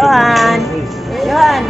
Johan. Johan.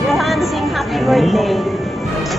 Johan, sing happy birthday.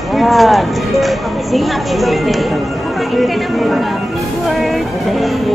Johan. Sing happy birthday. Kumain ka na muna. Birthday.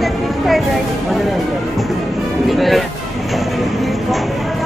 That picture, right?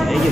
Thank you.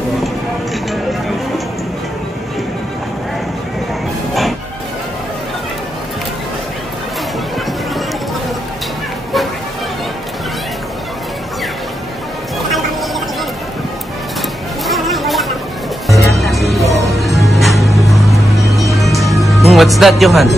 What's that, Johan? Do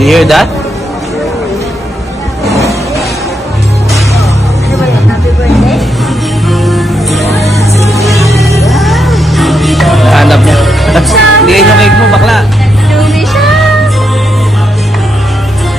you hear that? Happy birthday. Hanap niya. Bigay niyo cake mo, bakla. Lumi siya.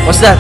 What's that?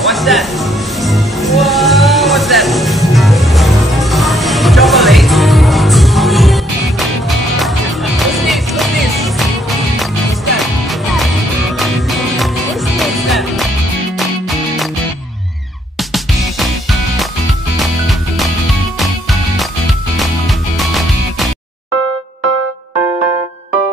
What's that? Whoa, what's that? Chocolate? What's this? What's this? What's that? What's this? What's that?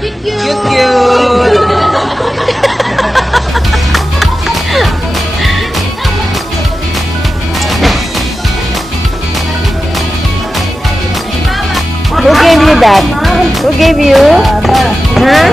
Cute, cute. Who gave you that? Who gave you? Huh?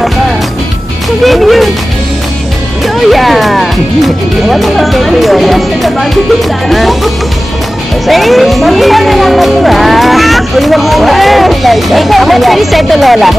Who gave you? Yoya. What did you say to Yoya? What did you say to Lola?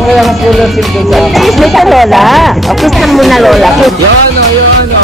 Kiss mo sa Lola. O, kiss na muna Lola. Yan o, yan o.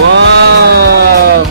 Wow.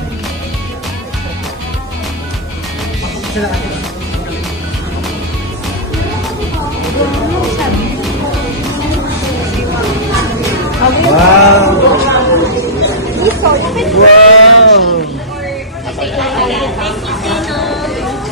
Wow.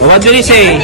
What do you say?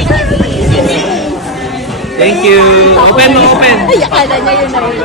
Thank you. Open mo, open. Ay, akala niya yun na yun.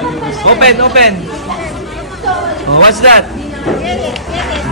Open, open. Oh, what's that?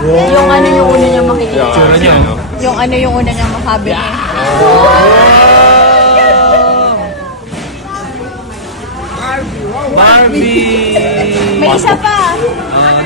Yung ano yung una niya makikita. Tsura niya, no? Yung ano yung una niya makabili. Barbie! May isa pa.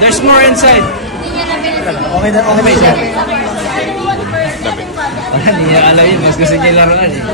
There's more inside. Okay na siya. Hindi niya alam yun. Mas gusto niya laruan eh.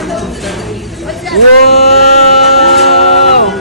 Wow!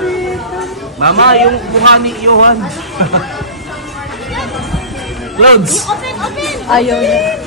Mama, yung buha ni Johan. Clothes. Ayaw niya.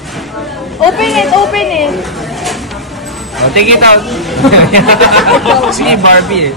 Open it, open it. Oh, take it out. Sige, Barbie eh.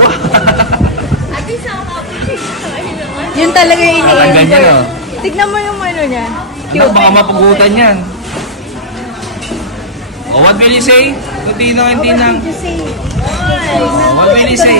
Wow! Yun talaga yung Ang iniinom ko. ganyan, oh. Tignan mo yung ano niya. Cute. Baka mapugutan yan. Oh, what will you say? Tinang and Tinang. What will you say?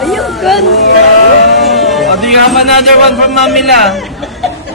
Ayun, ganda. Oh, do you have another one from Mamila?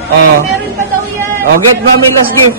Oh. Meron pa daw yan. Oh, get Mamila's gift.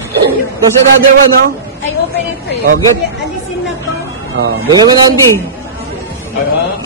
There's another one, oh. I open it for you. Oh, get. Alisin na po. Oh, bigyan mo na, Andy.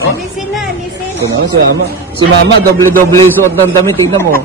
Alisin na, alisin. Tingnan mo si Mama. Si Mama, doble-doble suot ng damit. Tingnan mo.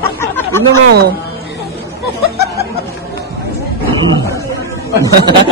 Tingnan mo.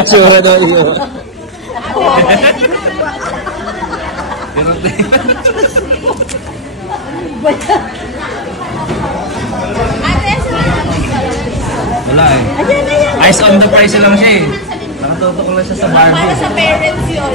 Sure na yun. Wala eh. Eyes on the prize lang siya eh. Nakatutok lang siya sa Barbie. Para sa parents yun.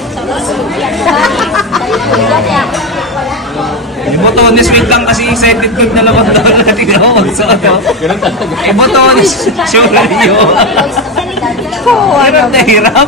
Yung botones, wait lang kasi excited ko na naman daw na tingnan mo magsuot. Yung botones, sure yun. Hirap na hirap.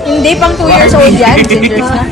Hindi, pang 2 years old yan. Gingers na.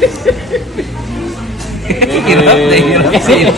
Hirap na hirap sa'yo.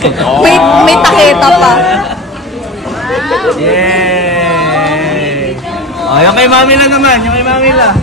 May taketa pa. Yay! Oh, yung kay Mamila naman, yung kay Mamila.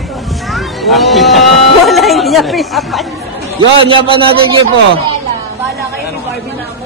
Wow! Wala, hindi niya pinapan. Yun, yapan natin gift po. Bala kayo, may Barbie na ako.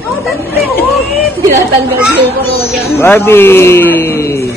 Oh, that's it! Tinatanggal ko yung Roger. Barbie!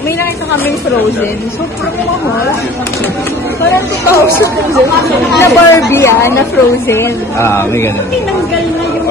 May nakita kaming Frozen. Sobrang mahal. Parang 2,000 na Barbie na Frozen. Ah, may ganun. Tinanggal na yung...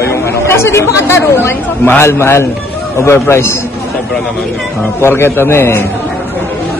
Kaso di pa katarungan. Mahal, mahal. Overpriced. Sobra naman. Porket ano eh.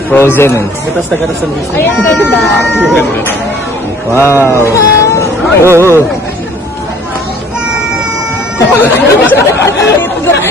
Frozen eh. Gatas na gatas ang business. Ay, ang ganda. Wow. Oo.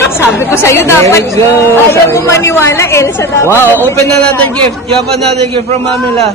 Sabi ko sa'yo, dapat There we go. ayaw mo maniwala, Elsa dapat. Wow, open another gift. You have another gift from Mamila.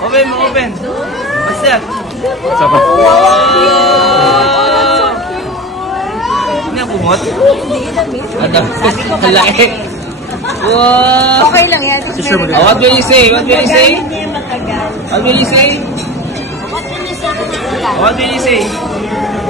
Open mo, open. What's that? Wow! Hindi ang kumot? Ano? Ang laki. Wow! Okay lang yan. Oh, what will you say? What will you say? Hindi matagal. What will you say? What will you say?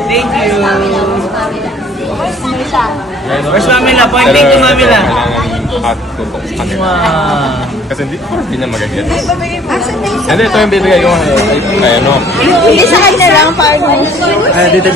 Thank you. Where's Mamila? Pointing to Mamila. Hot tutok sa kanila. Wow. Kasi hindi na magagyan. Asan na isa? Hindi, ito yung bibigay ko kay ano. Hindi sa kanya lang, partner. Dito.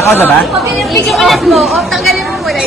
Nakaw na ba? Bigyan ulit mo. O, tanggalin mo muna.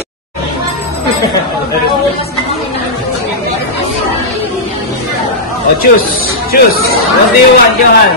Oh, choose. Choose. What do you want, Johan?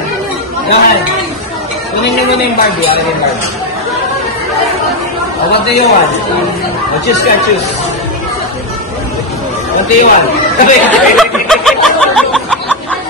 Johan. Kunin niyo muna yung Barbie. Alagay yung Barbie. Oh, what do you want? Oh, choose ka, choose. What do you want?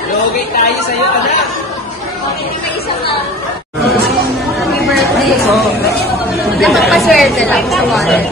Logi tayo sa'yo, anak. Happy birthday. Dapat paswerte lang sa wallet.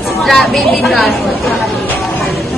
Baby dragon.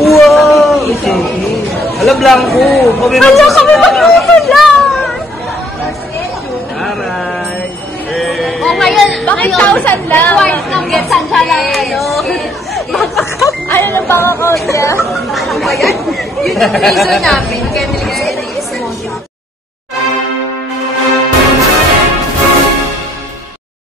Wow! Alam, Blanco. Kami Kami magpapala! Aray. O ngayon, bakit 1,000 lang? Get saan ka lang, ano? Ano na bank account niya? Ano ba yan? Yun yung reason namin.